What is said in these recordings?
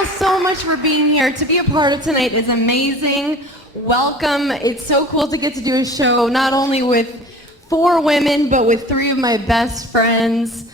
all so much for being here. To be a part of tonight is amazing. Welcome. It's so cool to get to do a show not only with 4 women, but with 3 of my best friends.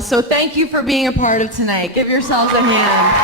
So thank you for being a part of tonight. Give yourselves a hand.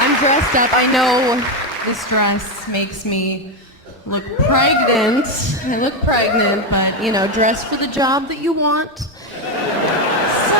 I'm dressed up. I know this dress makes me look pregnant. I look pregnant, but you know, dress for the job that you want. So,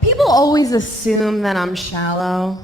people always assume that I'm shallow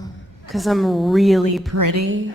because I'm really pretty.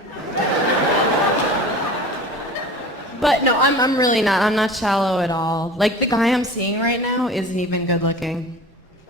But no, I'm really not. I'm not shallow at all. Like, the guy I'm seeing right now isn't even good looking.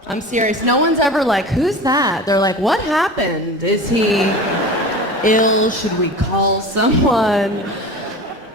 I'm serious. No one's ever like, who's that? They're like, what happened? Is he ill? Should we call someone?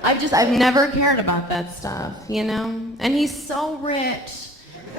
I've never cared about that stuff, you know? And he's so rich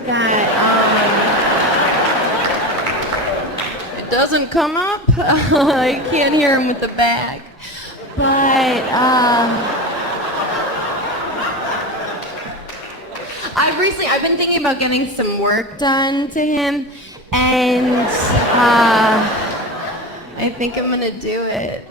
that, it doesn't come up. I can't hear him with the bag. But, I've been thinking about getting some work done to him, and I think I'm gonna do it.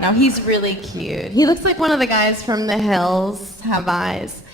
No, he's really cute. He looks like one of the guys from The Hills Have Eyes.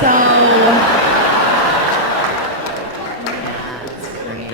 So, yeah, it's great.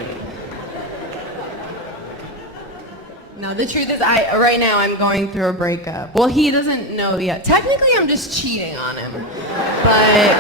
No, the truth is, right now I'm going through a breakup. Well, he doesn't know yet. Technically, I'm just cheating on him, but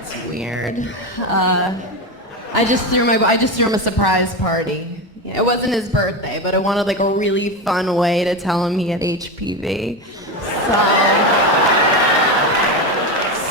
it's weird. I just threw him a surprise party. It wasn't his birthday, but I wanted like a really fun way to tell him he had HPV.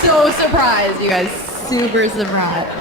So surprised, you guys, super surprised.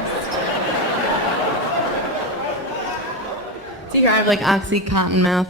See here, I have like Oxycontin mouth.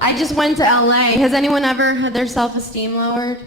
I just went to LA. Has anyone ever had their self-esteem lowered?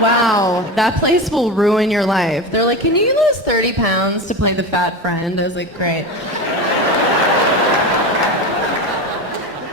Wow, that place will ruin your life. They're like, can you lose 30 pounds to play the fat friend? I was like, great.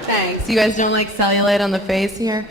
Thanks. You guys don't like cellulite on the face here?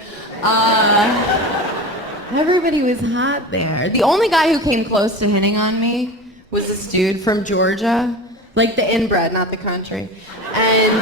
Everybody was hot there. The only guy who came close to hitting on me was this dude from Georgia, like the inbred, not the country. And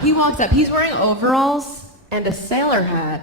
he walks up. He's wearing overalls and a sailor hat.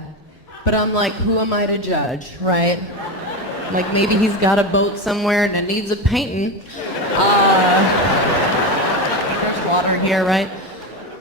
But I'm like, who am I to judge, right? Like, maybe he's got a boat somewhere that needs a painting. There's water here, right?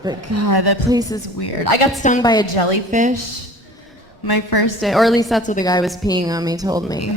But God, that place is weird. I got stung by a jellyfish my first day, or at least that's what the guy was peeing on me told me.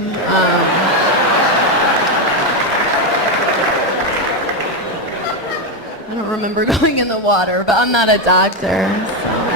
I don't remember going in the water, but I'm not a doctor, so.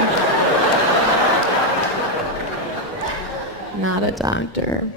Not a doctor.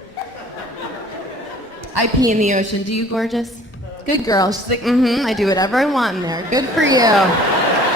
I pee in the ocean. Do you, gorgeous? Good girl. She's like, I do whatever I want in there. Good for you.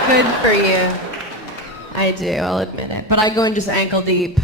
Good for you. I do, I'll admit it. But I go in just ankle deep.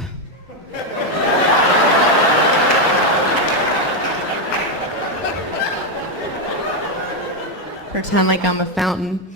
Pretend like I'm a fountain.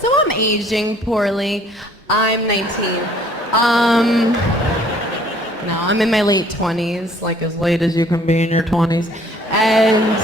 So I'm aging poorly. I'm 19. No, I'm in my late 20s, like as late as you can be in your 20s. And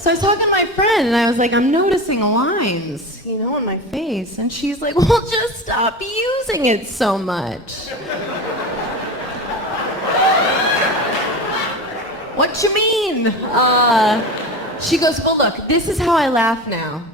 so I was talking to my friend, and I was like, I'm noticing lines, you know, on my face. And she's like, well, just stop using it so much. What you mean? She goes, well, look, this is how I laugh now.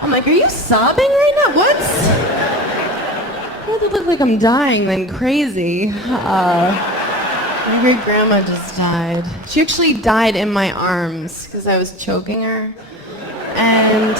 I'm like, are you sobbing right now? Well, it look like I'm dying then crazy. My great grandma just died. She actually died in my arms because I was choking her. And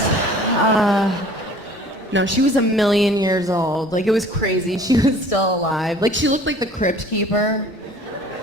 no, she was 1,000,000 years old. Like, it was crazy. She was still alive. Like, she looked like the Crypt Keeper,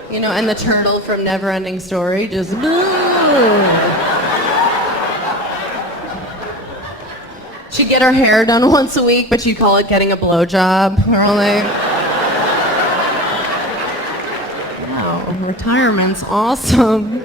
you know, and the turtle from Neverending Story, just. She'd get her hair done once a week, but she'd call it getting a blowjob. We're all like, Retirement's awesome.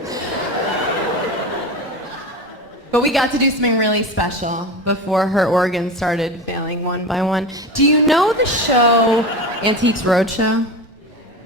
But we got to do something really special before her organs started failing one by one. Do you know the show Antiques Roadshow?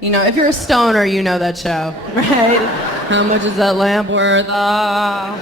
You know, if you're a stoner, you know that show, right? How much is that lamp worth? Oh,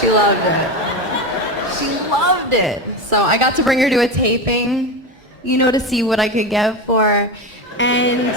she loved it. She loved it. So I got to bring her to a taping, you know, to see what I could get for her. And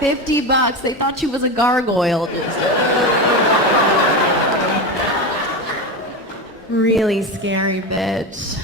$50, they thought she was a gargoyle. Really scary bitch.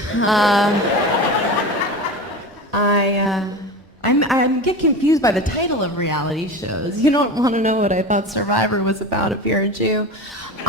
I get confused by the title of reality shows. You don't want to know what I thought Survivor was about if you're a Jew. It's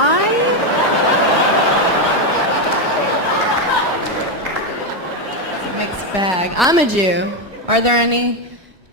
a mixed bag. I'm a Jew. Are there any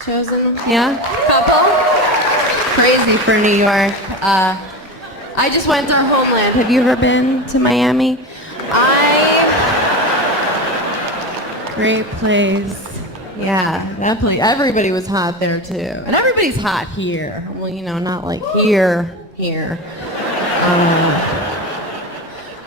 chosen? Yeah? Couple? Crazy for New York. I just went to our homeland. Have you ever been to Miami? Great place. Yeah, that place. Everybody was hot there too. And everybody's hot here. Well, you know, not like here.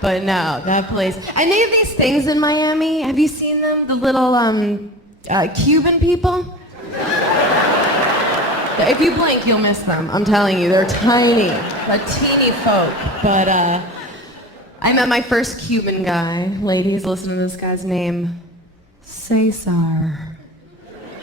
But no, that place. And they have these things in Miami. Have you seen them? The little Cuban people? If you blink, you'll miss them. I'm telling you, they're tiny. They're teeny folk. But I met my first Cuban guy. Ladies, listen to this guy's name. Cesar.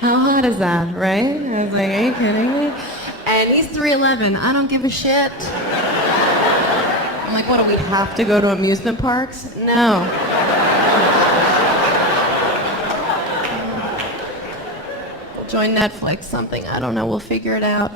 How hot is that, right? I was like, are you kidding me? And he's 3'11". I don't give a shit. I'm like, what, do we have to go to amusement parks? No. We'll join Netflix, something. I don't know. We'll figure it out.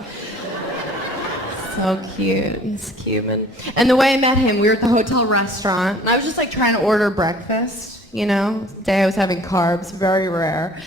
So cute. He's Cuban. And the way I met him, we were at the hotel restaurant, and I was just like trying to order breakfast, you know? The day I was having carbs, very rare.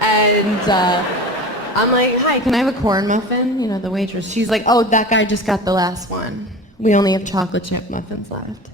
And I'm like, hi, can I have a corn muffin? You know, the waitress. She's like, oh, that guy just got the last one. We only have chocolate chip muffins left.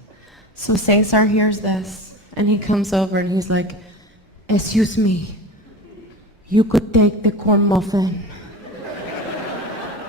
So Cesar hears this, and he comes over and he's like, excuse me, you could take the corn muffin.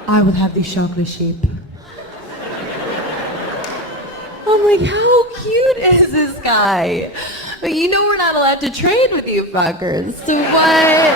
I would have the chocolate chip. I'm like, how cute is this guy? But you know we're not allowed to trade with you fuckers. So what?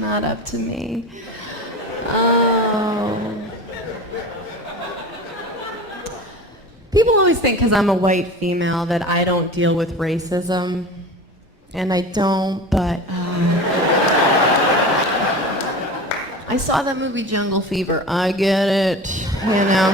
Not up to me. Oh. People always think because I'm a white female that I don't deal with racism. And I don't, but I saw that movie Jungle Fever. I get it, you know.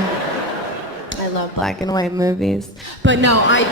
I love black and white movies. But no, I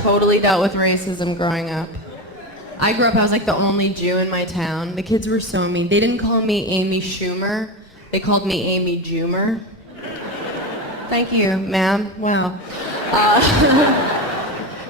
totally dealt with racism growing up. I grew up, I was like the only Jew in my town. The kids were so mean. They didn't call me Amy Schumer. They called me Amy Jumer. Thank you, ma'am. Wow.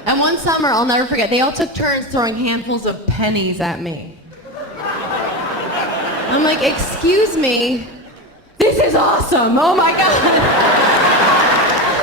And one summer, I'll never forget, they all took turns throwing handfuls of pennies at me. I'm like, excuse me, this is awesome, oh my God.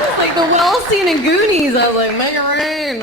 It's like the well scene in Goonies. I was like, make it rain.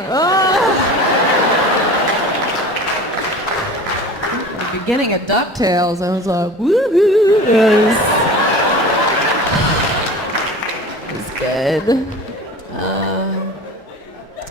At the beginning of DuckTales, I was like, woohoo. It was good.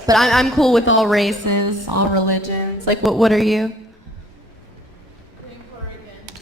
But I'm cool with all races, all religions. Like, what are you?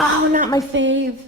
Oh, not my fave.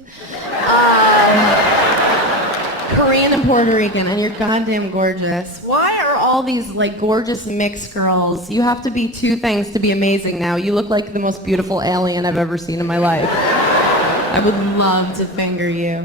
Korean and Puerto Rican, and you're goddamn gorgeous. Why are all these like gorgeous mixed girls? You have to be two things to be amazing now. You look like the most beautiful alien I've ever seen in my life. I would love to finger you.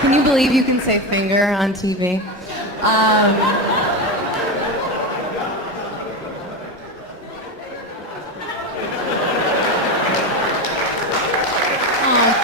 Can you believe you can say finger on TV? Oh,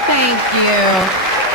thank you.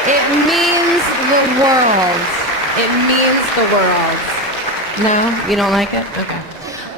It means the world. It means the world. No? You don't like it? Okay.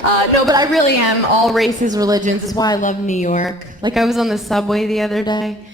No, but I really am all races, religions. That's why I love New York. Like I was on the subway the other day,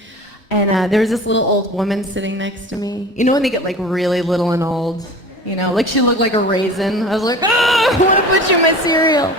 and there was this little old woman sitting next to me. You know when they get like really little and old? You know, like she looked like a raisin. I was like, I want to put you in my cereal.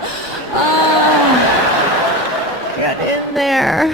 Got in there.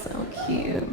So cute.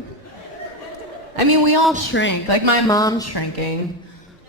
I mean, we all shrink. Like my mom's shrinking.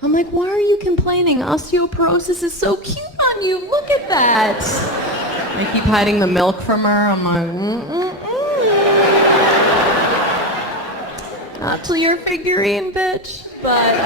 I'm like, why are you complaining? Osteoporosis is so cute on you. Look at that. I keep hiding the milk from her. I'm like, not till you're a figurine, bitch. But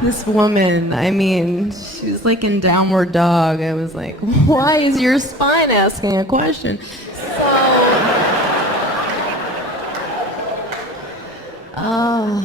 this woman, I mean, she was like in Downward Dog. I was like, why is your spine asking a question?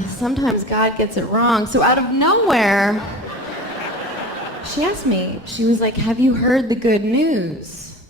Sometimes God gets it wrong. So out of nowhere, she asked me, she was like, have you heard the good news?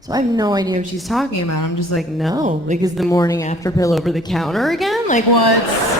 So I have no idea what she's talking about. I'm just like, no. Like, is the morning after pill over the counter again? Like, what's...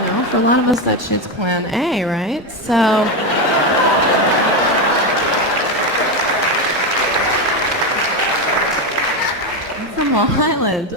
You know, for a lot of us, that shit's plan A, right? So... It's a Long Island.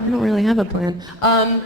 I don't really have a plan. I'm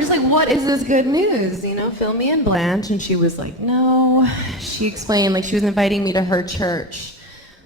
just like, what is this good news? You know, fill me in, Blanche. And she was like, no. She explained, like, she was inviting me to her church.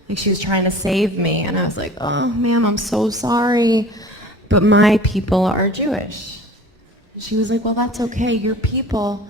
Like, she was trying to save me. And I was like, oh, ma'am, I'm so sorry. But my people are Jewish. She was like, well, that's okay. Your people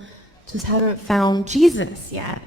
just haven't found Jesus yet.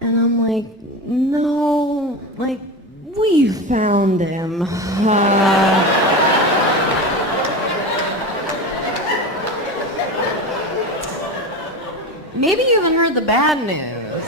And I'm like, no, like, we found him. Maybe you haven't heard the bad news.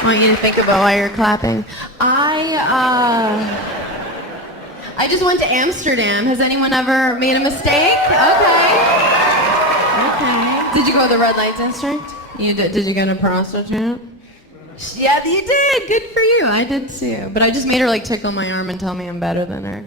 I want you to think about why you're clapping. I just went to Amsterdam. Has anyone ever made a mistake? Okay. Did you go to the red light district? You did. Did you go to prostitute? Yeah, you did. Good for you. I did too. But I just made her like tickle my arm and tell me I'm better than her.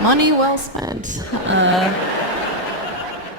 Money well spent.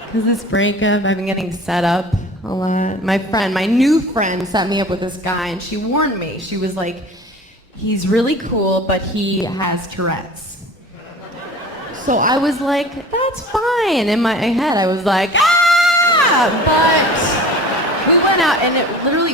Because this breakup, I've been getting set up a lot. My new friend set me up with this guy, and she warned me. She was like, he's really cool, but he has Tourette's. So I was like, that's fine. In my head, I was like, but we went out, and it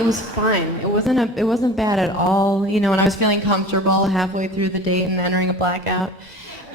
was fine. It wasn't bad at all, you know. And I was feeling comfortable halfway through the date and entering a blackout,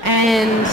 and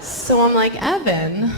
so I'm like, Evan,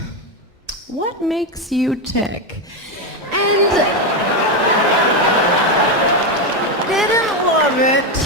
what makes you tick? And didn't love it.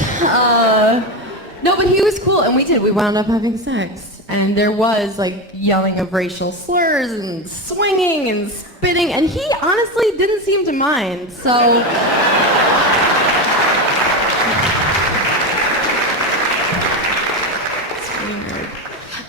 No, but he was cool, and we wound up having sex. And there was like yelling of racial slurs and swinging and spitting, and he honestly didn't seem to mind, so.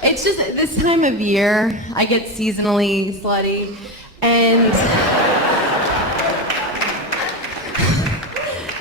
It's just this time of year, I get seasonally slutty, and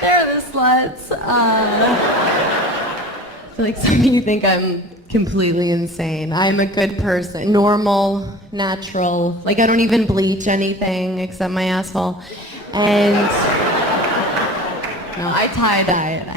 they're the sluts. I feel like some of you think I'm completely insane. I'm a good person, normal, natural. Like I don't even bleach anything except my asshole. And no, I tie-dye it.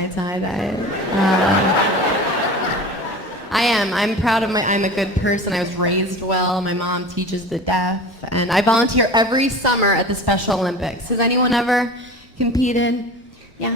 I'm proud of I'm a good person. I was raised well. My mom teaches the deaf. And I volunteer every summer at the Special Olympics. Has anyone ever competed? Yeah.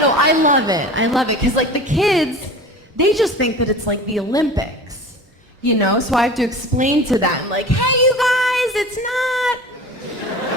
No, I love it. Because like the kids, they just think that it's like the Olympics. You know, so I have to explain to them, like, hey you guys, it's not.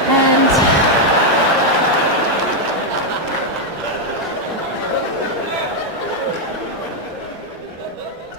And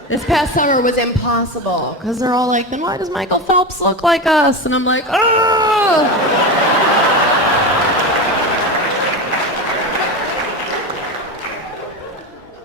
this past summer was impossible, because they're all like, then why does Michael Phelps look like us? And I'm like, oh!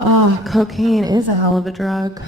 Oh, cocaine is a hell of a drug.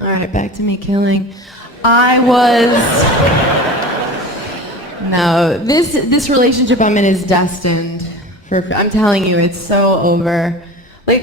All right, back to me killing. I No, this relationship I'm in is destined. I'm telling you, it's so over. Like,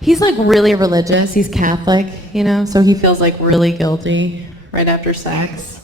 he's like really religious. He's Catholic, you know, so he feels like really guilty right after sex.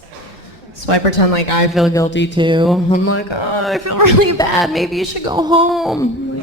So I pretend like I feel guilty too. I'm like, oh, I feel really bad. Maybe you should go home.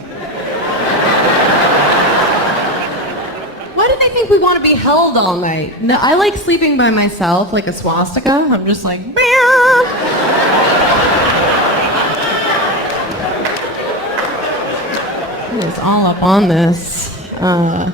Why do they think we want to be held all night? No, I like sleeping by myself, like a swastika. I'm just like, meow. It's all up on this. Oh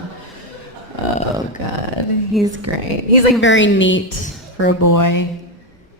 God, he's great. He's like very neat for a boy.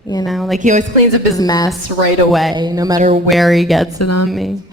You know, like he always cleans up his mess right away, no matter where he gets it on me.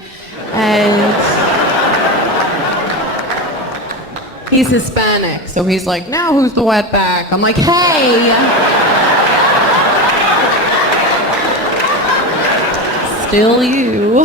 And he's Hispanic, so he's like, now who's the wetback? I'm like, hey! Still you.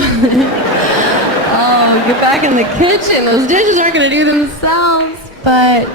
Oh, get back in the kitchen. Those dishes aren't gonna do themselves, but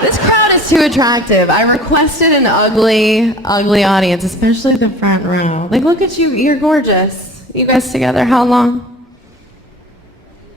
this crowd is too attractive. I requested an ugly audience, especially the front row. Like, look at you, you're gorgeous. You guys together, how long?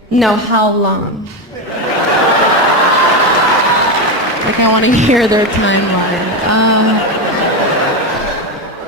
No, how long? Like, I want to hear their timeline.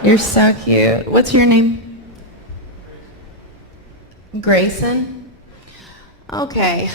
You're so cute. What's your name? Grayson? Okay.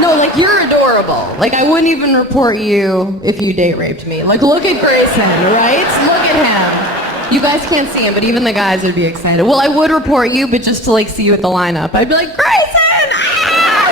No, like, you're adorable. Like, I wouldn't even report you if you date raped me. Like, look at Grayson, right? Look at him. You guys can't see him, but even the guys would be excited. Well, I would report you, but just to, like, see you at the lineup. I'd be like, Grayson! Ah!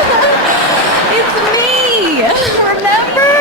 It's me! Remember?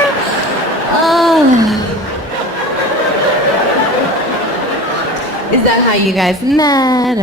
Is that how you guys met?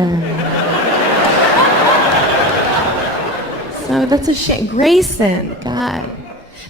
So that's a shame. Grayson, God.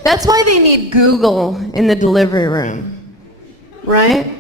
That's why they need Google in the delivery room, right?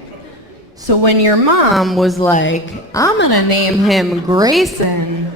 So when your mom was like, I'm gonna name him Grayson,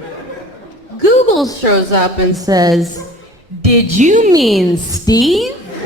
Google shows up and says, did you mean Steve? You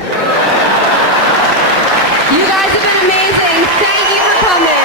guys have been amazing. Thank you for coming.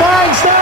Feinstein!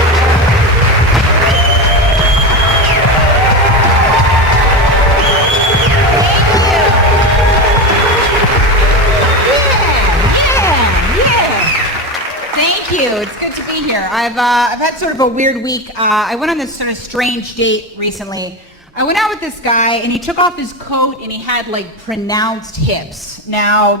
Thank you. It's good to be here. I've had sort of a weird week. I went on this sort of strange date recently. I went out with this guy and he took off his coat and he had like pronounced hips. Now,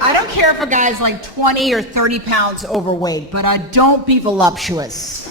I don't care if a guy's like 20 or 30 pounds overweight, but don't be voluptuous.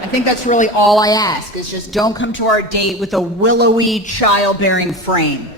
I think that's really all I ask, is just don't come to our date with a willowy, childbearing frame.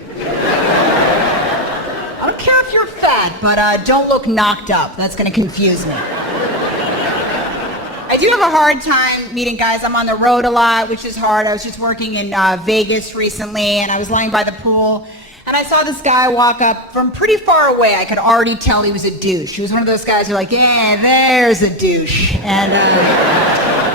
I don't care if you're fat, but don't look knocked up. That's going to confuse me. I do have a hard time meeting guys. I'm on the road a lot, which is hard. I was just working in Vegas recently, and I was lying by the pool, and I saw this guy walk up from pretty far away. I could already tell he was a douche. He was one of those guys who are like, yeah, there's a douche. And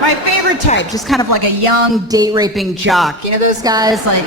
my favorite type, just kind of like a young date-raping jock. You know those guys, like...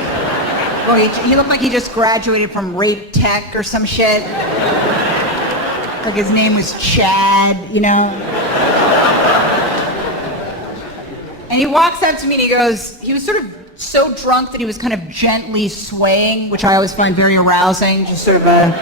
Oh, he looked like he just graduated from rape tech or some shit. Like his name was Chad, you know? And he walks up to me and he goes, he was sort of so drunk that he was kind of gently swaying, which I always find very arousing, just sort of a...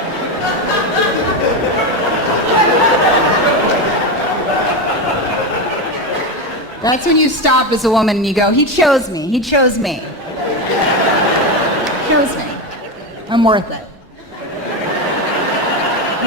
That's when you stop as a woman and you go, he chose me, he chose me. Chose me. I'm worth it.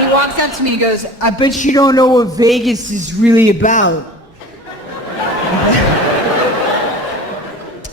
He walks up to me and he goes, I bet you don't know what Vegas is really about. I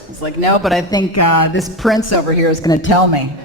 was like, no, but I think this prince over here is going to tell me.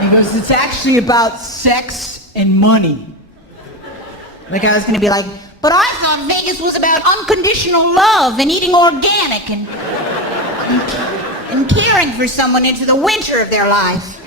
He goes, it's actually about sex and money. The guy was going to be like, but I thought Vegas was about unconditional love and eating organic and caring for someone into the winter of their life.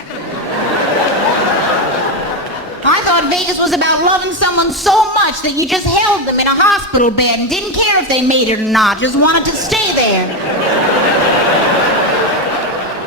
I thought Vegas was about loving someone so much that you just held them in a hospital bed and didn't care if they made it or not, just wanted to stay there.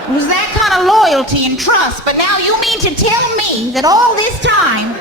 It was that kind of loyalty and trust, but now you mean to tell me that all this time...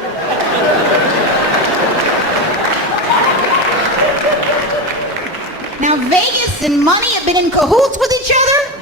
Now Vegas and money have been in cahoots with each other?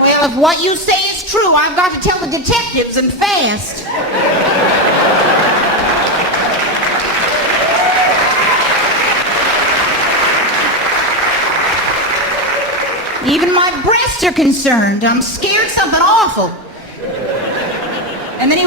Well, if what you say is true, I've got to tell the detectives and fast. Even my breasts are concerned. I'm scared something awful. And then he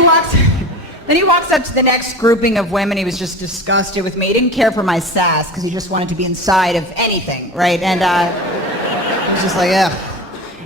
walks up to the next grouping of women. He was just disgusted with me. He didn't care for my sass because he just wanted to be inside of anything, right? And he was just like, ugh.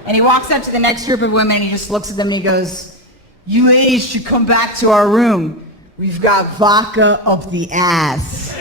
And he walks up to the next group of women and he just looks at them and he goes, you ladies should come back to our room. We've got vodka up the ass.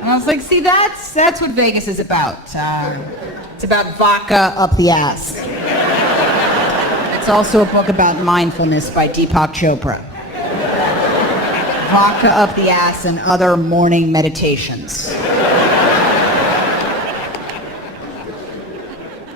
And I was like, see, that's what Vegas is about. It's about vodka up the ass. It's also a book about mindfulness by Deepak Chopra. Vodka up the ass and other morning meditations.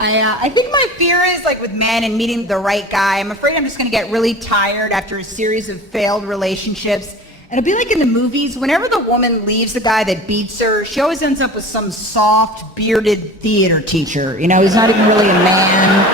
I think my fear is, like with men and meeting the right guy, I'm afraid I'm just going to get really tired after a series of failed relationships. And it'll be like in the movies, whenever the woman leaves the guy that beats her, she always ends up with some soft, bearded theater teacher. You know, he's not even really a man.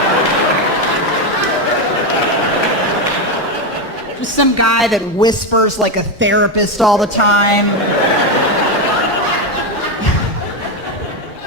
Just some guy that whispers like a therapist all the time.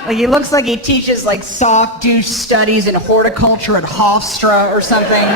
Like he looks like he teaches like soft douche studies in horticulture at Hofstra or something.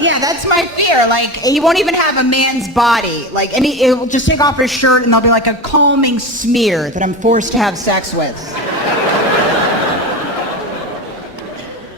Yeah, that's my fear. Like, he won't even have a man's body. Like, and it will just take off his shirt and there'll be like a calming smear that I'm forced to have sex with.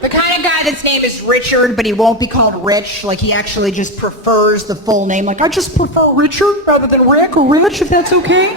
The kind of guy that's name is Richard, but he won't be called Rich. Like, he actually just prefers the full name. Like, I just prefer Richard rather than Rick or Rich, if that's okay.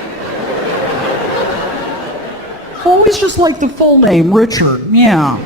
Always just like the full name, Richard. Yeah.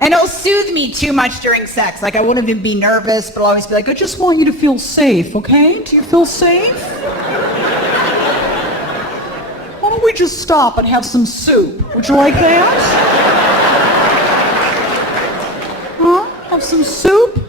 And he'll soothe me too much during sex. Like, I won't even be nervous, but I'll always be like, I just want you to feel safe, okay? Do you feel safe? Why don't we just stop and have some soup? Would you like that? Huh? Have some soup?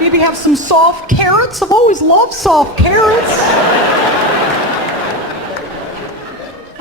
Maybe have some soft carrots? I've always loved soft carrots.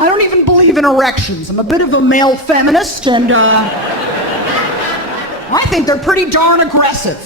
I don't even believe in erections. I'm a bit of a male feminist, and I think they're pretty darn aggressive.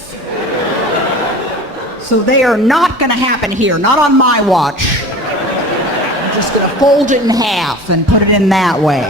So they are not going to happen here, not on my watch. I'm just going to fold it in half and put it in that way.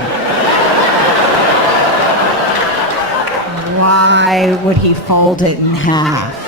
Why would he fold it in half?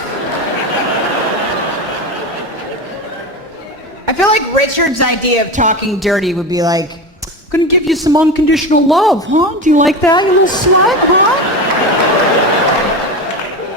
I feel like Richard's idea of talking dirty would be like, I'm gonna give you some unconditional love, huh? Do you like that, you little slut, huh?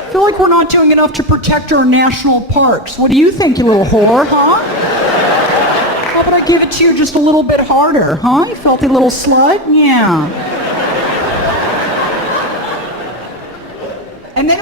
I feel like we're not doing enough to protect our national parks. What do you think, you little whore, huh? How about I give it to you just a little bit harder, huh? You filthy little slut? Yeah. And then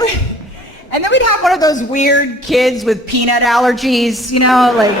we'd have one of those weird kids with peanut allergies, you know, like...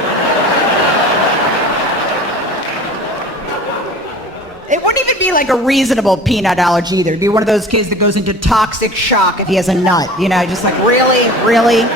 It wouldn't even be like a reasonable peanut allergy either. It'd be one of those kids that goes into toxic shock if he has a nut. You know, just like, really? Really?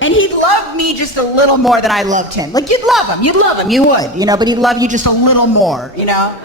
And he'd love me just a little more than I loved him. Like, you'd love him, you would, you know, but he'd love you just a little more, you know?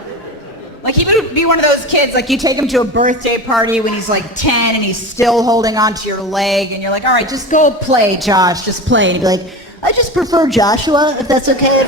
Like, he would be one of those kids, like, you take him to a birthday party when he's like 10 and he's still holding onto your leg, and you're like, all right, just go play, Josh, just play. And he'd be like, I just prefer Joshua, if that's okay.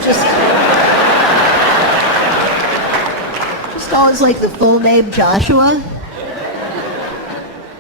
Just always like the full name Joshua.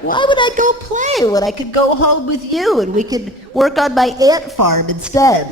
Why would I go play when I could go home with you and we could work on my ant farm instead?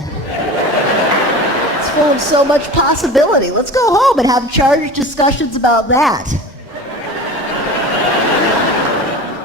It's full of so much possibility. Let's go home and have charged discussions about that.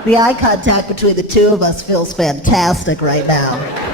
The eye contact between the two of us feels fantastic right now.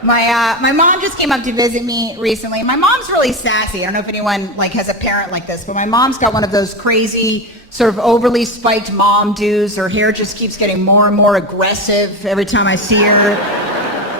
My mom just came up to visit me recently. My mom's really sassy. I don't know if anyone has a parent like this, but my mom's got one of those crazy, sort of overly spiked mom do's. Her hair just keeps getting more and more aggressive every time I see her.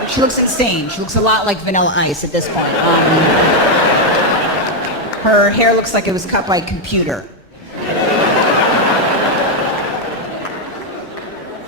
She looks insane. She looks a lot like Vanilla Ice at this point. Her hair looks like it was cut by a computer.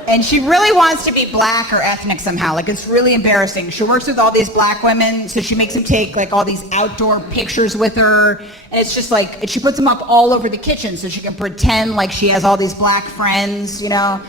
And she really wants to be black or ethnic somehow. It's really embarrassing. She works with all these black women, so she makes them take all these outdoor pictures with her. And it's just she puts them up all over the kitchen so she can pretend like she has all these black friends, And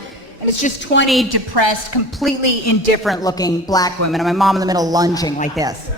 it's just 20 depressed, completely indifferent looking black women. And my mom in the middle lunging like this.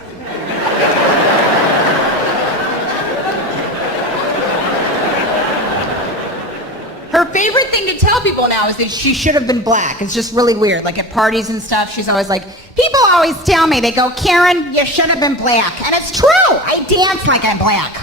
Her favorite thing to tell people now is that she should have been black. It's just really weird. At parties and stuff, she's always like, people always tell me, they go, Karen, you should have been black. And it's true. I dance like I'm black.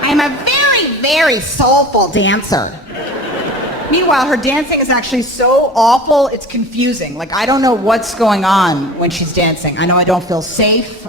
I'm a very, very soulful dancer. Meanwhile, her dancing is actually so awful, it's confusing. I don't know what's going on when she's dancing. I know I don't feel safe.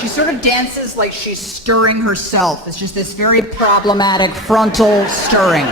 She sort of dances like she's stirring herself. It's just this very problematic frontal stirring.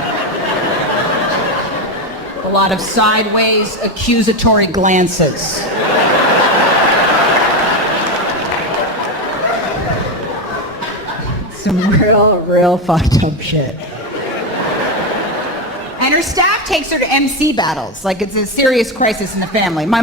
A lot of sideways, accusatory glances. Some real fucked up shit. And her staff takes her to MC battles. It's a serious crisis in the family. My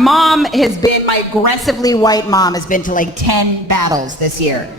aggressively white mom has been to 10 battles this year.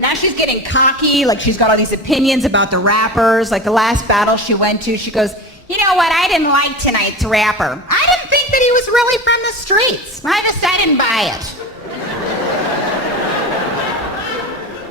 Now she's getting cocky, she's got all these opinions about the rappers. The last battle she went to, she goes, you know what, I didn't like tonight's rapper. I didn't think that he was really from the streets. I didn't buy it.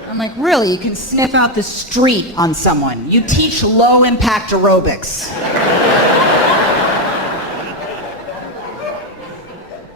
I'm like, really? You can sniff out the street on someone. You teach low-impact aerobics.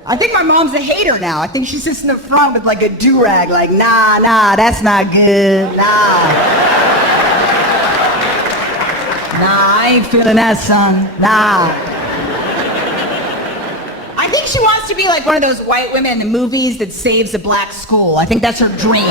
I think my mom's a hater now. I think she sits in the front with a do-rag, nah, that's not good, nah. Nah, I ain't feeling that, son, nah. I think she wants to be one of those white women in the movies that saves a black school. I think that's her dream,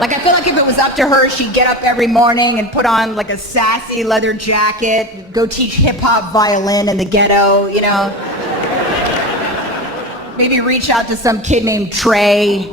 I feel if it was up to her, she'd get up every morning and put on a sassy leather jacket, go teach hip-hop violin in the ghetto, Maybe reach out to some kid named Trey.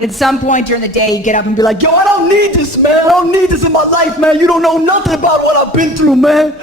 At some point during the day, you get up and be like, yo, I don't need this, man. I don't need this in my life, man. You don't know nothing about what I've been through, man.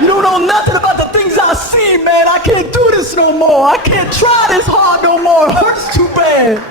You don't know nothing about the things I see, man. I can't do this no more. I can't try this hard no more. It hurts too bad.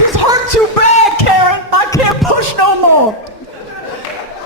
This hurt too bad, Karen. I can't push no more.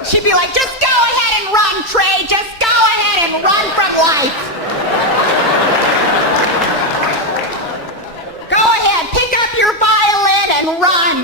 She'd be like, just go ahead and run, Trey. Just go ahead and run from life. Go ahead, pick up your violin and run.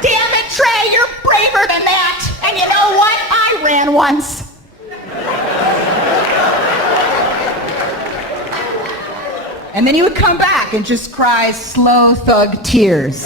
Damn it, Trey, you're braver than that. And you know what? I ran once. And then he would come back and just cry slow thug tears.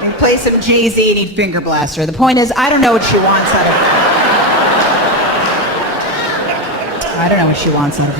And play some Jay-Z and eat finger blaster. The point is, I don't know what she wants out of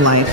life.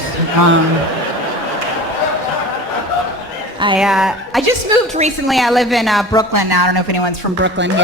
I just moved recently. I live in Brooklyn now. I don't know if anyone's from Brooklyn here.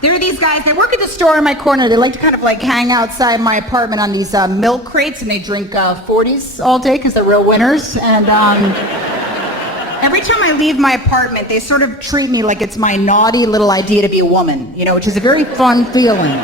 There are these guys, they work at the store in my corner. They like to kind of hang outside my apartment on these milk crates, and they drink 40s all day because they're real winners. And every time I leave my apartment, they sort of treat me like it's my naughty little idea to be a woman, which is a very fun feeling,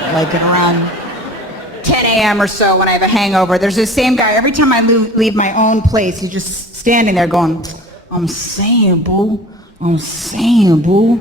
10 a.m. or so when I have a hangover. There's this same guy, every time I leave my own place, he's just standing there going, I'm saying, boo. I'm saying, boo.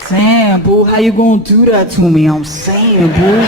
Saying, boo, how you gonna do that to me? I'm saying, boo.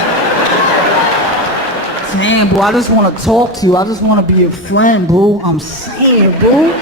Saying, boo, I just wanna talk to you. I just wanna be a friend, boo. I'm saying, boo.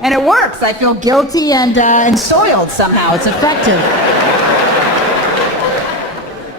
And it works. I feel guilty and soiled somehow. It's effective.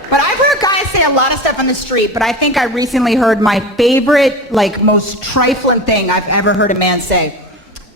But I've heard guys say a lot of stuff on the street, but I think I recently heard my favorite, most trifling thing I've ever heard a man say.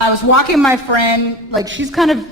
I was walking my friend, she's kind of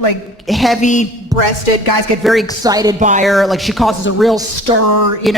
heavy-breasted. Guys get very excited by her. She causes a real stir, she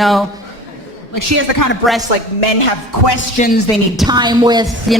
has the kind of breasts men have questions they need time with, you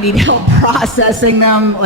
need help processing them.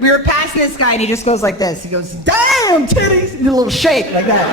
We were passing this guy and he just goes like this. He goes, damn titties! And a little shake like that.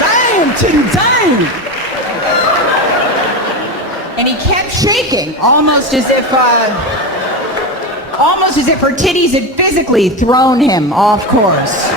Damn titty, damn! And he kept shaking, almost as if her titties had physically thrown him off course.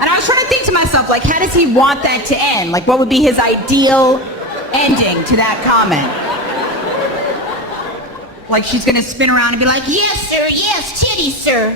And I was trying to think to myself, how does he want that to end? What would be his ideal ending to that comment? She's gonna spin around and be like, yes, sir, yes, titties, sir.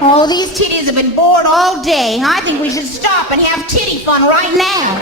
Oh, these titties have been bored all day. I think we should stop and have titty fun right now.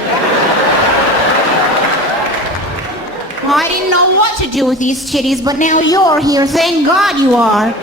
Well, I didn't know what to do with these titties, but now you're here. Thank God you are.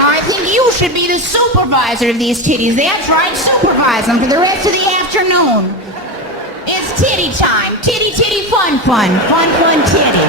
I think you should be the supervisor of these titties. That's right, supervise them for the rest of the afternoon. It's titty time. Titty, titty, fun, fun. Fun, fun, titty.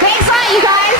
Thanks a lot, you guys.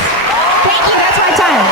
Thank you, that's my time.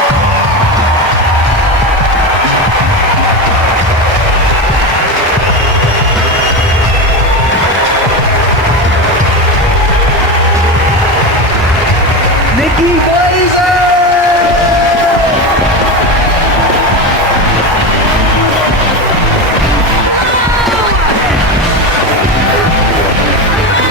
Nikki Glaser!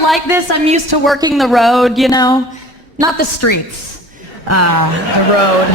Like this, I'm used to working the road, not the streets, the road.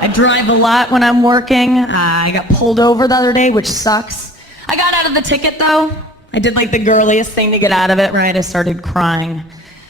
I drive a lot when I'm working. I got pulled over the other day, which sucks. I got out of the ticket though. I did the girliest thing to get out of it, right? I started crying.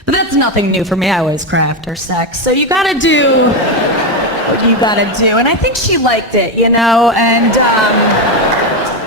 But that's nothing new for me. I always cry after sex. So you gotta do what you gotta do. And I think she liked it, and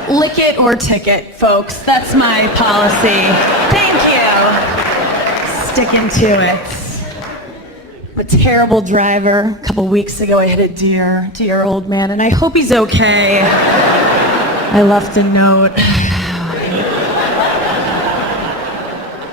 lick it or ticket, folks. That's my policy. Thank you. Sticking to it. I'm a terrible driver. A couple weeks ago I hit a dear old man, and I hope he's okay. I left a note.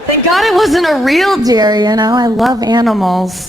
Thank God it wasn't a real deer, I love animals.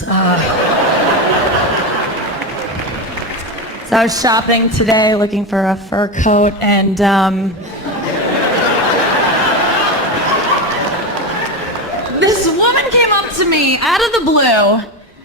So I was shopping today looking for a fur coat, and this woman came up to me out of the blue.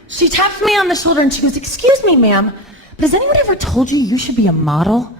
She tapped me on the shoulder and she goes, excuse me, ma'am, but has anyone ever told you you should be a model?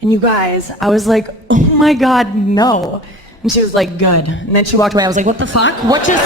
And you guys, I was like, oh my God, no. And she was like, good. And then she walked away. I was like, what the fuck? What just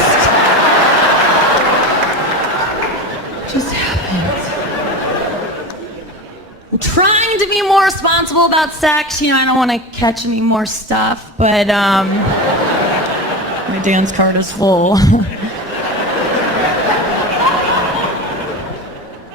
happened? I'm trying to be more responsible about sex. I don't want to catch any more stuff, but my dance card is full.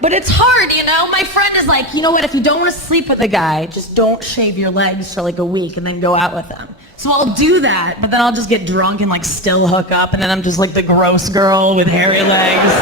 But it's hard, My friend is like, you know what, if you don't want to sleep with a guy, just don't shave your legs for a week and then go out with them. So I'll do that, but then I'll just get drunk and still hook up, and then I'm just the gross girl with hairy legs,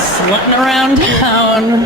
slutting around town.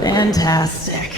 Fantastic.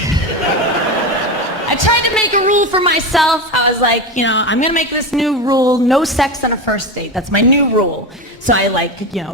I tried to make a rule for myself. I was like, I'm gonna make this new rule, no sex on a first date. That's my new rule. So I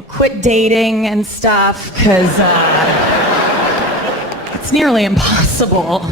quit dating and stuff, because it's nearly impossible.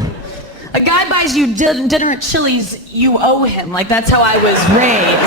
A guy buys you dinner at Chili's, you owe him. Like, that's how I was raised.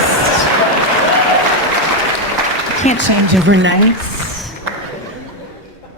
Can't change overnight.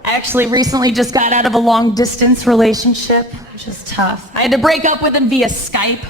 I actually recently just got out of a long distance relationship, which is tough. I had to break up with him via Skype.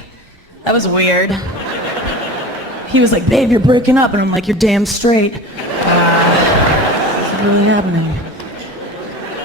That was weird. He was like, babe, you're breaking up. And I'm like, you're damn straight. What's really happening?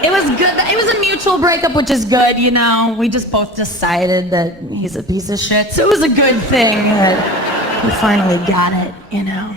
It was good. It was a mutual breakup, which is good, you know. We just both decided that he's a piece of shit. So it was a good thing that we finally got it, you know.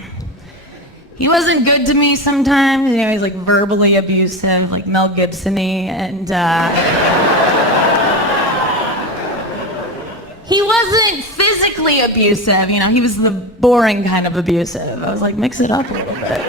He wasn't good to me sometimes. You know, he's like verbally abusive, like Mel Gibson-y, and he wasn't physically abusive, you know. He was the boring kind of abusive. I was like, mix it up a little bit.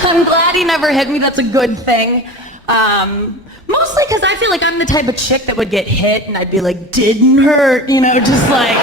I'm glad he never hit me. That's a good thing. Mostly because I feel like I'm the type of chick that would get hit and I'd be like, didn't hurt, you know, just like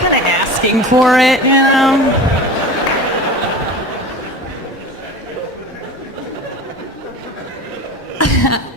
kind of asking for it, you know.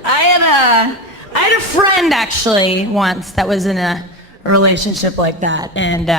I had a friend actually once that was in a relationship like that, and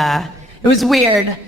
it was weird.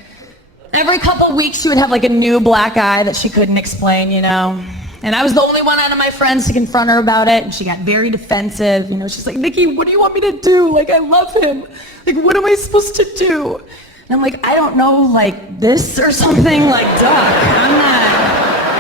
Every couple weeks she would have like a new black eye that she couldn't explain, you know. And I was the only one out of my friends to confront her about it, and she got very defensive, you know. She's like, Nikki, what do you want me to do? Like, I love him. Like, what am I supposed to do? And I'm like, I don't know, like this or something, like duck. I'm not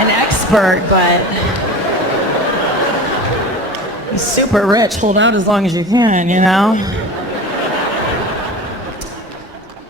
an expert, but he's super rich. Hold out as long as you can, you know.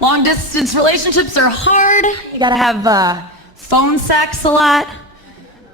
Long distance relationships are hard. You gotta have phone sex a lot,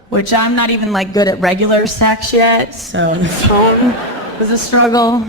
which I'm not even like good at regular sex yet, so the phone was a struggle.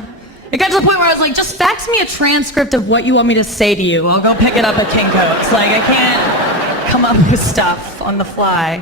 It got to the point where I was like, just fax me a transcript of what you want me to say to you. I'll go pick it up at Kinko's. Like, I can't come up with stuff on the fly.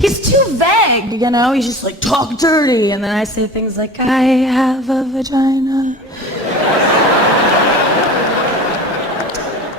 He's too vague, you know? He's just like, talk dirty, and then I say things like, I have a vagina.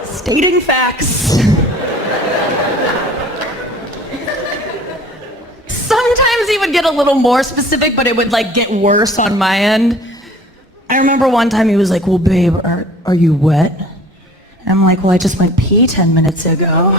Stating facts. Sometimes he would get a little more specific, but it would like get worse on my end. I remember one time he was like, well, babe, are you wet? And I'm like, well, I just went pee 10 minutes ago.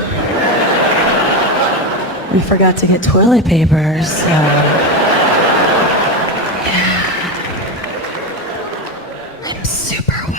We forgot to get toilet paper, so. Yeah. I'm super wet.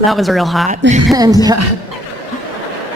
That was real hot. And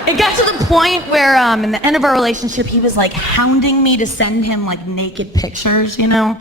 it got to the point where in the end of our relationship, he was like hounding me to send him like naked pictures, you know,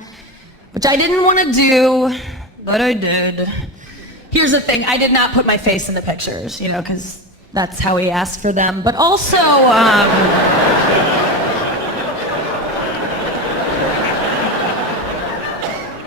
which I didn't want to do, but I did. Here's the thing, I did not put my face in the pictures, you know, because that's how he asked for them, but also,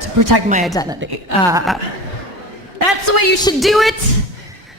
to protect my identity. That's the way you should do it.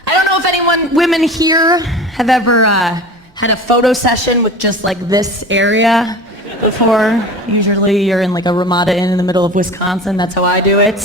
I don't know if women here have ever had a photo session with just like this area before. Usually you're in like a Ramada Inn in the middle of Wisconsin. That's how I do it.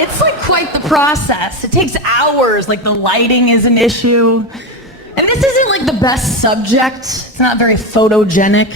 It's like quite the process. It takes hours. Like the lighting is an issue. And this isn't like the best subject. It's not very photogenic.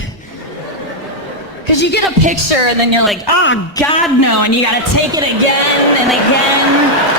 Because you get a picture and then you're like, oh, God, no, and you gotta take it again and again.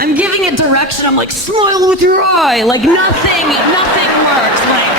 I'm giving it direction, I'm like, smile with your eye. Like nothing works. Like,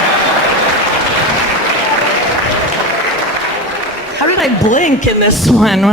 how did I blink in this one?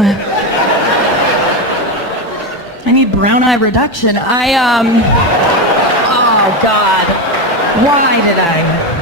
I need brown eye reduction. Oh God, why did I?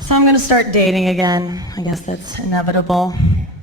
So I'm gonna start dating again. I guess that's inevitable.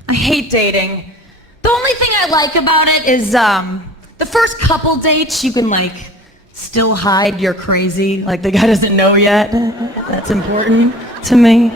I hate dating. The only thing I like about it is the first couple dates you can like still hide you're crazy. Like the guy doesn't know yet. That's important to me.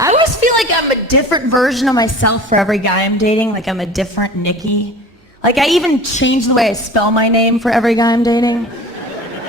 I always feel like I'm a different version of myself for every guy I'm dating. Like I'm a different Nikki. Like I even change the way I spell my name for every guy I'm dating.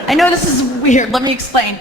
I know this is weird. Let me explain.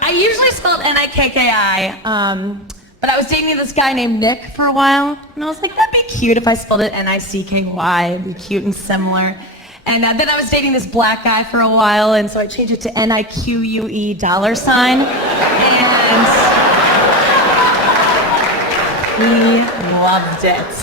I usually spell it Nikki, But I was dating this guy named Nick for a while, and I was like, that'd be cute if I spelled it N-I-C-K-Y. It'd be cute and similar. And then I was dating this black guy for a while, and so I changed it to N-I-Q-U-E $. And he loved it.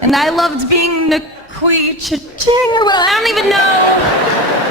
And I loved being Nikki, or what, I don't even know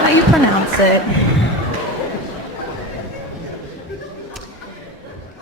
how you pronounce it.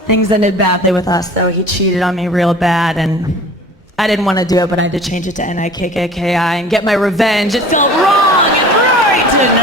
Things ended badly with us, though. He cheated on me real bad, and I didn't want to do it, but I had to change it to N-I-K-K-K-I and get my revenge. It felt wrong and right, and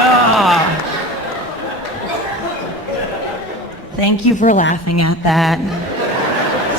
Thank you for laughing at that,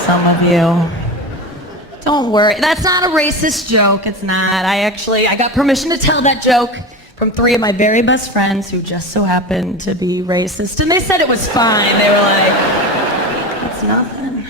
some of you. Don't worry, that's not a racist joke, it's not. I got permission to tell that joke from 3 of my very best friends who just so happened to be racist, and they said it was fine. They were like, it's nothing.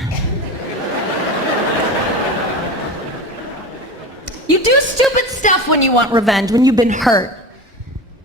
You do stupid stuff when you want revenge, when you've been hurt.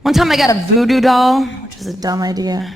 One time I got a voodoo doll, which was a dumb idea,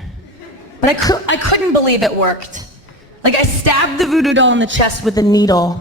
but I couldn't believe it worked. Like, I stabbed the voodoo doll in the chest with a needle.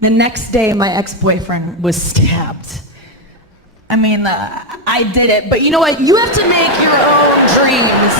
The next day, my ex-boyfriend was stabbed. I mean, I did it, but you know what? You have to make your own dreams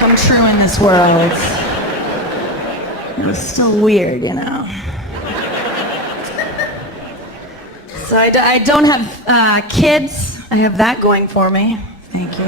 come true in this world. It was still weird, you know. So I don't have kids. I have that going for me. Thank you.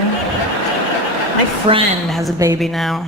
My friend has a baby now.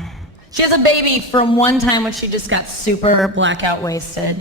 She has a baby from one time when she just got super blackout wasted,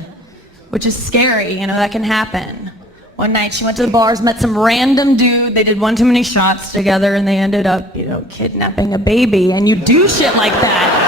which is scary, you know, that can happen. One night she went to the bars, met some random dude, they did one too many shots together, and they ended up, you know, kidnapping a baby, and you do shit like that.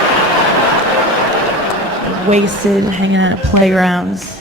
Wasted, hanging out at playgrounds.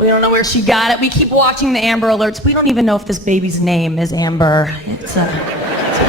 We don't know where she got it. We keep watching the Amber Alerts. We don't even know if this baby's name is Amber. It's a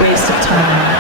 waste of time.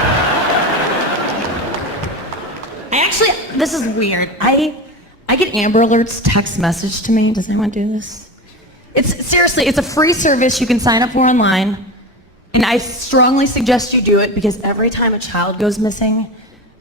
This is weird. I get Amber Alerts text message to me. Does anyone do this? Seriously, it's a free service you can sign up for online. And I strongly suggest you do it because every time a child goes missing,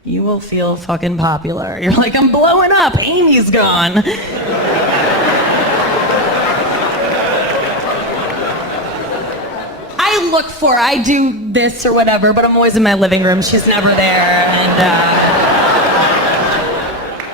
you will feel fucking popular. You're like, I'm blowing up. Amy's gone. I do this or whatever, but I'm always in my living room. She's never there, and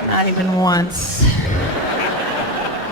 not even once.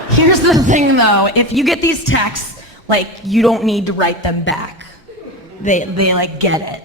Here's the thing, though. If you get these texts, like, you don't need to write them back. They like, get it.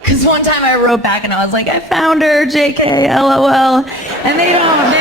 Because one time I wrote back and I was like, I found her, JK, LOL. And they don't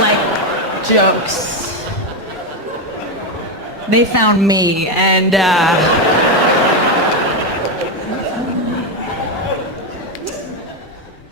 like jokes. They found me, and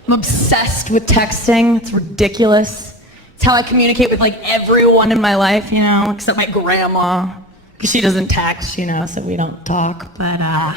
I'm obsessed with texting. It's ridiculous. It's how I communicate with like everyone in my life, you know, except my grandma, because she doesn't text, you know, so we don't talk. But I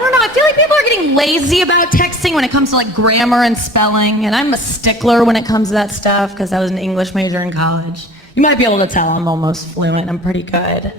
don't know, I feel like people are getting lazy about texting when it comes to like grammar and spelling, and I'm a stickler when it comes to that stuff because I was an English major in college. You might be able to tell I'm almost fluent. I'm pretty good. Thank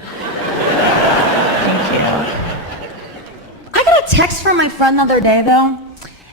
you. I got a text from my friend the other day, though,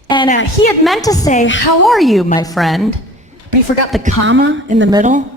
and he had meant to say, how are you, my friend? But he forgot the comma in the middle.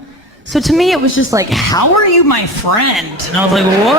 So to me, it was just like, how are you, my friend? And I was like, whoa.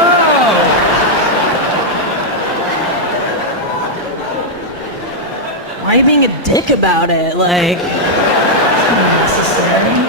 Why are you being a dick about it? Like, it's not necessary.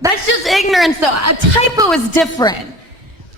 That's just ignorance, though. A typo is different.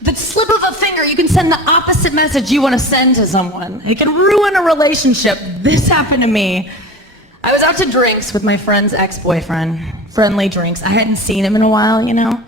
The slip of a finger, you can send the opposite message you want to send to someone. It can ruin a relationship. This happened to me. I was out to drinks with my friend's ex-boyfriend. Friendly drinks. I hadn't seen him in a while, you know?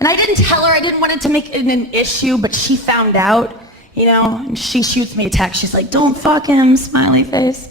And I didn't tell her. I didn't want it to make it an issue, but she found out, you know? And she shoots me a text. She's like, don't fuck him, smiley face.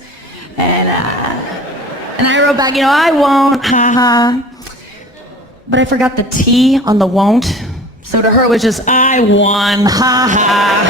And I wrote back, you know, I won't, haha. But I forgot the T on the won't. So to her it was just, I won, ha ha.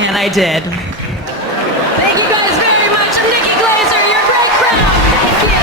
And I did. Thank you guys very much. I'm Nikki Glaser. You're a great crowd. Thank you.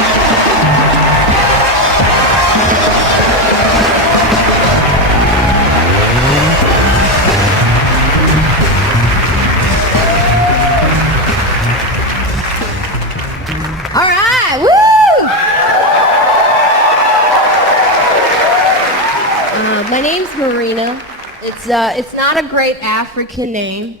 name's Marina. It's not a great African name.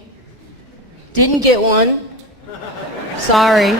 Didn't get one. Sorry.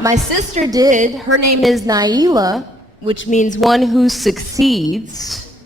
My sister did. Her name is Naila, which means one who succeeds.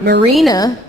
Marina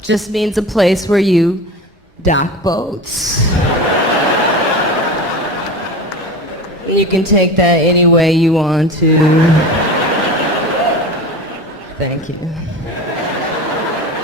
just means a place where you dock boats. And you can take that any way you want to. Thank you.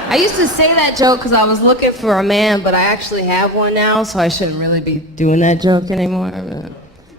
I used to say that joke because I was looking for a man, but I actually have one now, so I shouldn't really be doing that joke anymore. But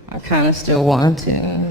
I kind of still want to. And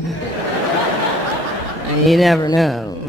you never know.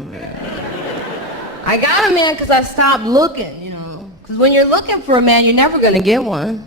I got a man because I stopped looking, you know. Because when you're looking for a man, you're never going to get one.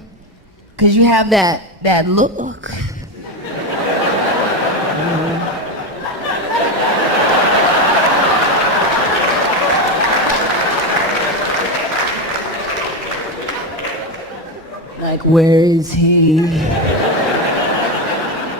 Because you have that look. Like, where is he?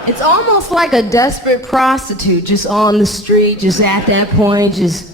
It's almost like a desperate prostitute just on the street, just at that point, just...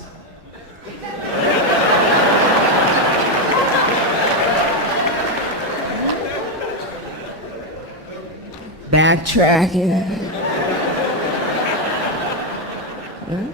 backtracking. Huh?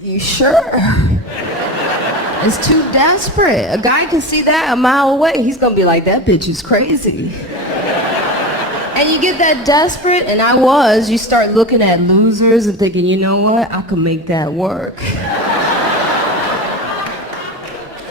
You sure? It's too desperate. A guy can see that a mile away. He's gonna be like, that bitch is crazy. And you get that desperate, and you start looking at losers and thinking, you know what? I can make that work.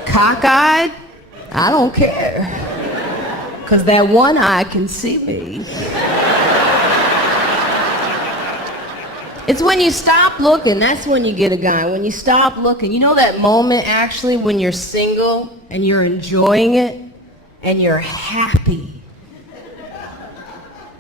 Cockeyed? I don't care. Because that one eye can see me. It's when you stop looking, that's when you get a guy. When you stop looking, you know that moment actually when you're single and you're enjoying it and you're happy.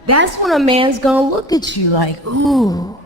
That's when a man's gonna look at you like, ooh,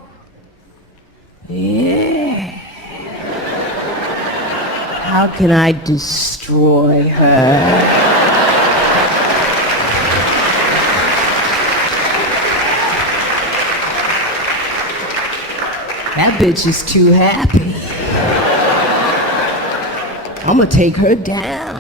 yeah. How can I destroy her? That bitch is too happy. I'm gonna take her down.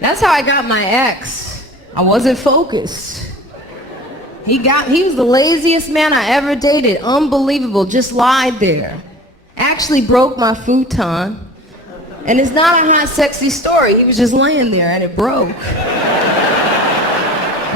That's how I got my ex. I wasn't focused. He was the laziest man I ever dated. Unbelievable, just lied there. Actually broke my futon. And it's not a hot, sexy story. He was just laying there and it broke.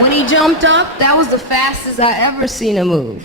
When he jumped up, that was the fastest I ever seen him move.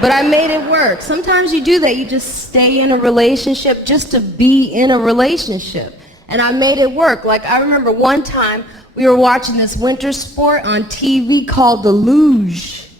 But I made it work. Sometimes you do that. You just stay in a relationship just to be in a relationship. And I made it work. Like, I remember one time we were watching this winter sport on TV called the luge.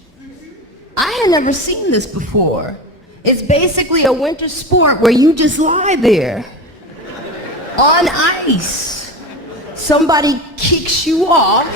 I had never seen this before. It's basically a winter sport where you just lie there on ice. Somebody kicks you off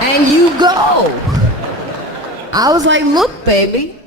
and you go. I was like, look, baby.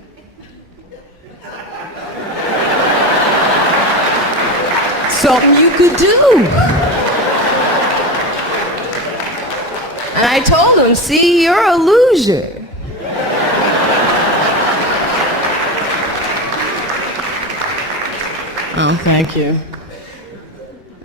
Something you could do. And I told him, see, you're a loser. Oh, thank you.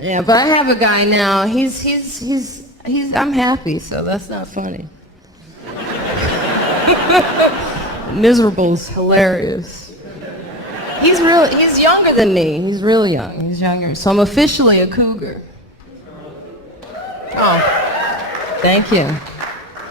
Yeah, but I have a guy now. I'm happy, so that's not funny. Miserable's hilarious. He's younger than me. He's really young. He's younger. So I'm officially a cougar. Oh, thank you.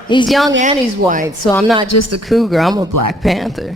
He's young and he's white, so I'm not just a cougar, I'm a Black Panther.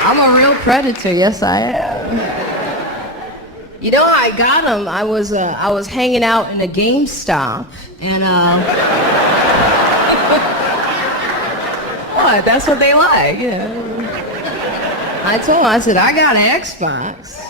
I'm a real predator, yes I am. You know how I got him? I was hanging out in a GameStop, and what? That's what they like, yeah. I told him, I said, I got an Xbox.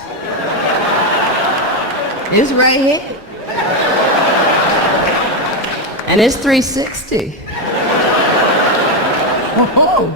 It's right here. And it's 360. Whoa.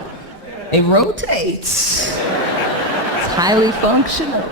It rotates. It's highly functional.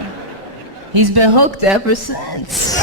He's been hooked ever since.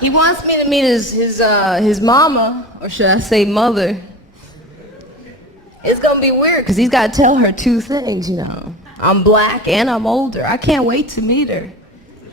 He wants me to meet his mama, or should I say mother. It's gonna be weird because he's got to tell her two things, you know. I'm black and I'm older. I can't wait to meet her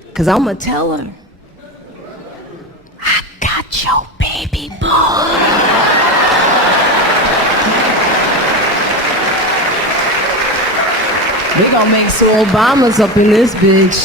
because I'm gonna tell her, I got your baby boy. We gonna make some Obamas up in this bitch.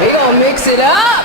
We gonna mix it up.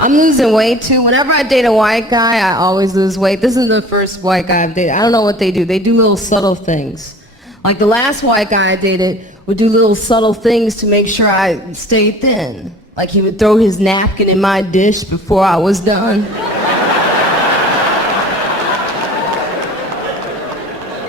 I'm losing weight too. Whenever I date a white guy, I always lose weight. This is the first white guy I've dated. I don't know what they do. They do little subtle things. Like the last white guy I dated would do little subtle things to make sure I stayed thin. Like he would throw his napkin in my dish before I was done.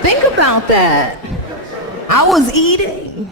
Think about that. I was eating.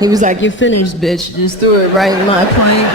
He was like, "You're finished, bitch." Just threw it right in my plate.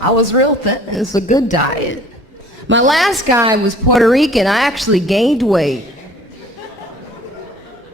I was real thin. It's a good diet. My last guy was Puerto Rican. I actually gained weight.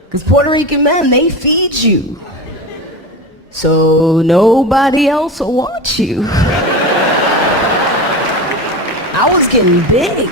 Because Puerto Rican men, they feed you. So nobody else will want you. I was getting big.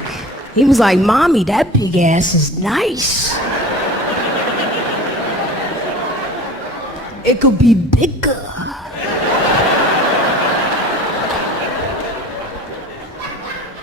He was like, "Mommy, that big ass is nice. It could be bigger."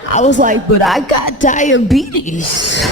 I was like, "But I got diabetes."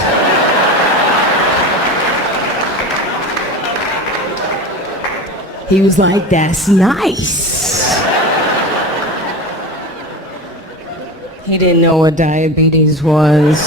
He was like, "That's nice." He didn't know what diabetes was.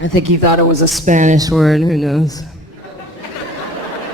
I think he thought it was a Spanish word, who knows.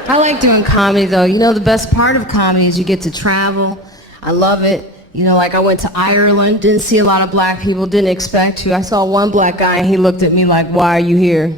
I like doing comedy though. You know, the best part of comedy is you get to travel. I love it. You know, like I went to Ireland, didn't see a lot of black people, didn't expect to. I saw one black guy and he looked at me like, "Why are you here?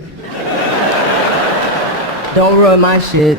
Don't ruin my shit.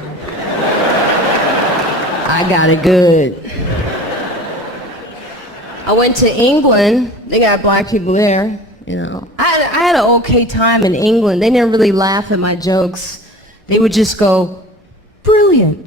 I got it good." I went to England. They got black people there, you know. I had an okay time in England. They didn't really laugh at my jokes. They would just go, "Brilliant."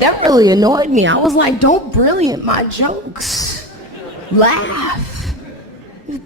That really annoyed me. I was like, "Don't brilliant my jokes. Laugh."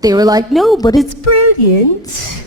They were like, "No, but it's brilliant."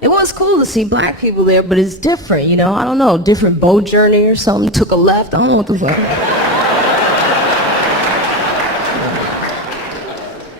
It was cool to see black people there, but it's different, you know? I don't know, different boat journey or something. Took a left, I don't know what the fuck.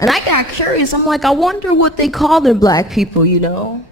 And I got curious. I'm like, I wonder what they call their black people, you know?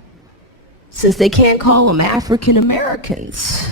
Since they can't call them African Americans.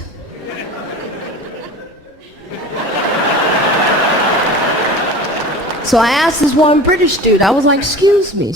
So I asked this one British dude, I was like, excuse me.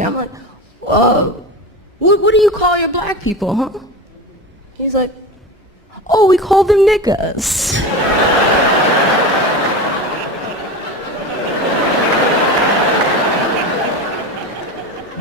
I'm like, what do you call your black people, huh? He's like, "Oh, we call them niggas."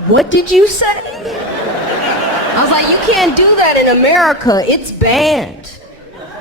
What did you say? I was like, "You can't do that in America. It's banned.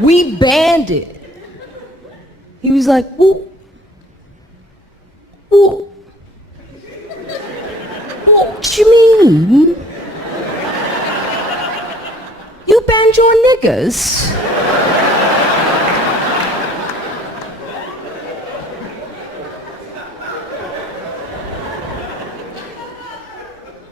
We banned it." He was like, "Well, what you mean? You banned your niggas?"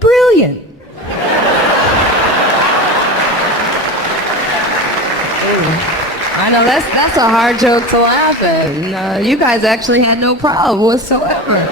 Brilliant. I know that's a hard joke to laugh at. And, you guys actually had no problem whatsoever.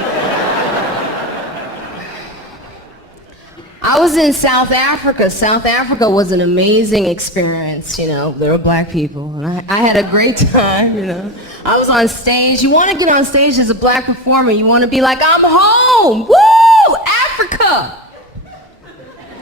I was in South Africa. South Africa was an amazing experience, you know. There were black people, and I had a great time, you know. I was on stage. You want to get on stage as a black performer. You want to be like, "I'm home. Woo! Africa.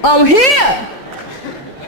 I'm here."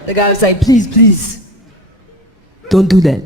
The guy was like, please, don't do that."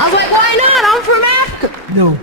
I was like, "Why not? I'm from Africa." "No."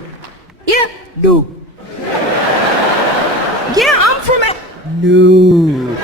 "Yeah." "No." "Yeah, I'm from Africa." No.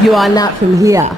You are not from here.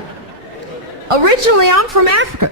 Originally, I'm from Africa.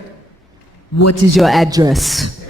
What is your address?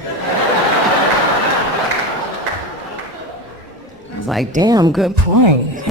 I was like, damn, good point.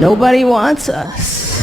Nobody wants us.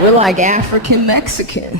We're like African Mexican.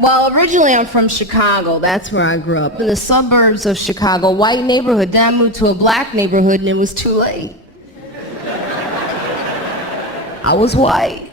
Well, originally I'm from Chicago. That's where I grew up. In the suburbs of Chicago, white neighborhood. Then I moved to a black neighborhood and it was too late. I was white.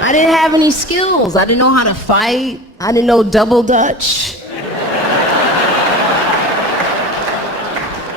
I didn't have any skills. I didn't know how to fight. I didn't know double dutch.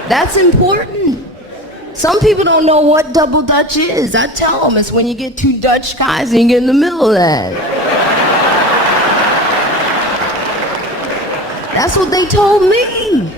That's important. Some people don't know what double dutch is. I tell them it's when you get two Dutch guys and you get in the middle of that. That's what they told me.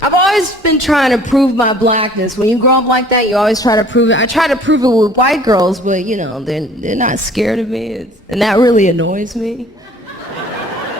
I've always been trying to prove my blackness. When you grow up like that, you always try to prove it. I try to prove it with white girls, but you know, they're not scared of me. And that really annoys me.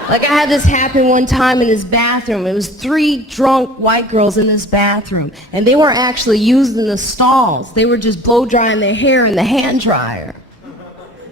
Like I had this happen one time in this bathroom. It was 3 drunk white girls in this bathroom. And they weren't actually using the stalls. They were just blow drying their hair in the hand dryer.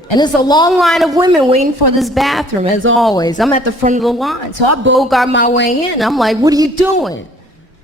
And it's a long line of women waiting for this bathroom, as always. I'm at the front of the line, so I bogart my way in. I'm like, what are you doing?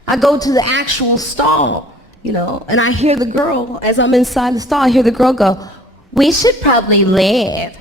I go to the actual stall, you know, and I hear the girl, as I'm inside the stall, I hear the girl go, we should probably leave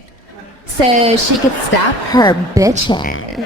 so she could stop her bitching.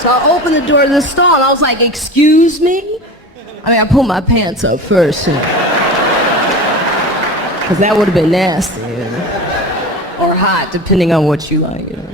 So I opened the door to the stall, and I was like, excuse me? I mean, I pulled my pants up first. Because that would have been nasty, you know? Or hot, depending on what you like, you know?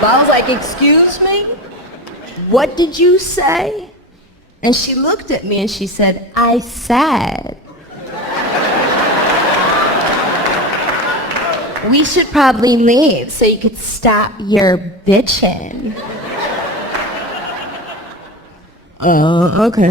But I was like, excuse me? What did you say? And she looked at me and she said, I said, we should probably leave so you could stop your bitching. Okay.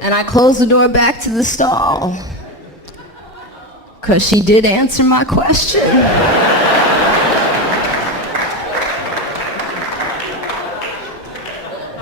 And I closed the door back to the stall. Because she did answer my question.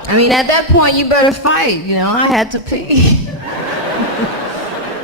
I mean, at that point, you better fight, you know, I had to pee.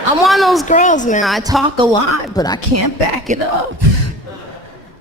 I'm one of those girls, man, I talk a lot, but I can't back it up.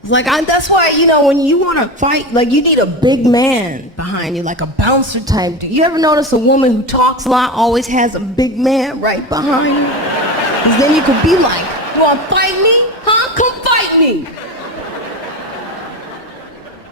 It's like, that's why, you know, when you want to fight, like, you need a big man behind you, like a bouncer type. Do you ever notice a woman who talks a lot always has a big man right behind you? Because then you could be like, you want to fight me? Huh? Come fight me.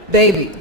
Baby.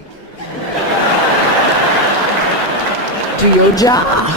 Do your job.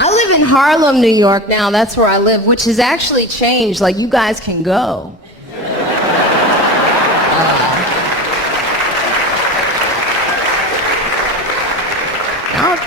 I live in Harlem, New York now. That's where I live, which has actually changed. Like, you guys can go.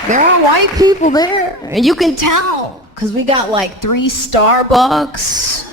There are white people there, and you can tell, because we got like 3 Starbucks,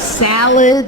salad.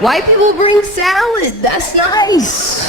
White people bring salad, that's nice.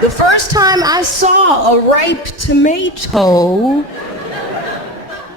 The first time I saw a ripe tomato,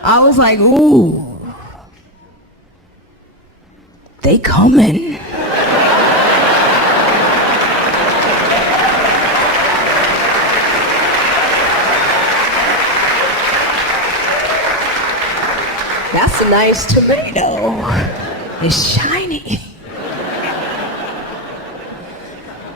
I was like, ooh, they coming. That's a nice tomato. It's shiny.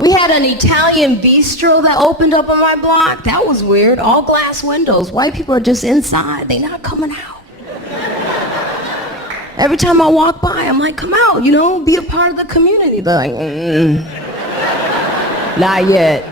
We had an Italian bistro that opened up on my block. That was weird. All glass windows. White people are just inside. They're not coming out. Every time I walk by, I'm like, come out, you know, be a part of the community. They're like, not yet.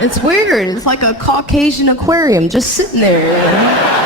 It's weird. It's like a Caucasian aquarium just sitting there. You know?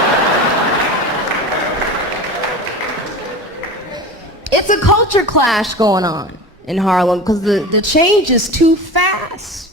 It's a culture clash going on in Harlem because the change is too fast.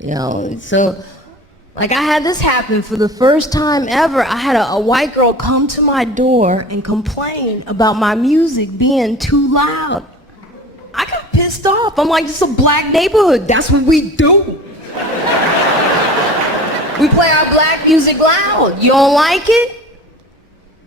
You know, so like I had this happen for the first time ever. I had a white girl come to my door and complain about my music being too loud. I got pissed off. I'm like, it's a black neighborhood. That's what we do. We play our black music loud. You don't like it?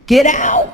Get out.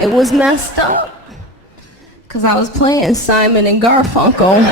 It was messed up. Because I was playing Simon and Garfunkel.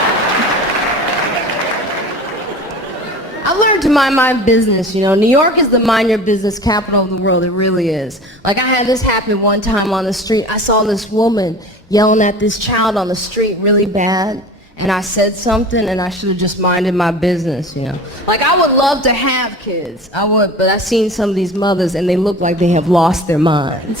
I learned to mind my business, you know. New York is the mind your business capital of the world. It really is. Like, I had this happen one time on the street. I saw this woman yelling at this child on the street really bad. And I said something, and I should have just minded my business, you know. Like, I would love to have kids. I would, but I've seen some of these mothers, and they look like they have lost their minds.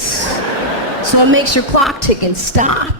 So it makes your clock tick and stop.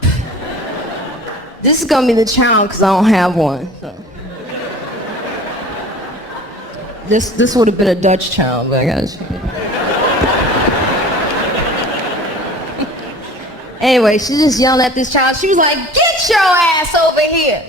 This is going to be the child, because I don't have one. So. This would have been a Dutch child, but I got to... Anyway, she just yelled at this child. She was like, get your ass over here.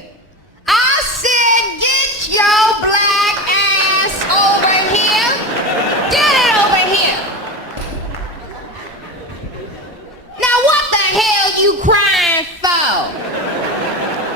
I said, get your black ass over here. Get it over here. Now what the hell you crying for?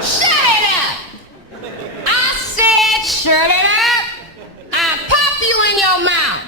Shut it up. I said, shut it up. I pop you in your mouth.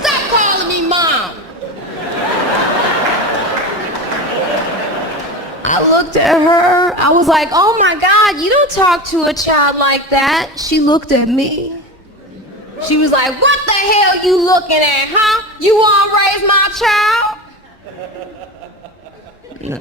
Stop calling me mom. I looked at her. I was like, oh my God, you don't talk to a child like that. She looked at me. She was like, what the hell you looking at, huh? You want to raise my child? No.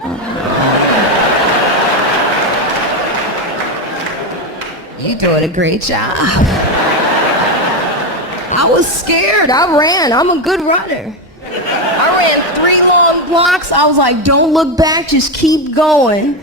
You're doing a great job. I was scared. I ran. I'm a good runner. I ran 3 long blocks. I was like, don't look back, just keep going.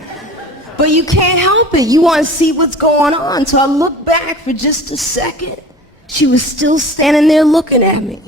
But you can't help it. You want to see what's going on. So I looked back for just a second. She was still standing there looking at me.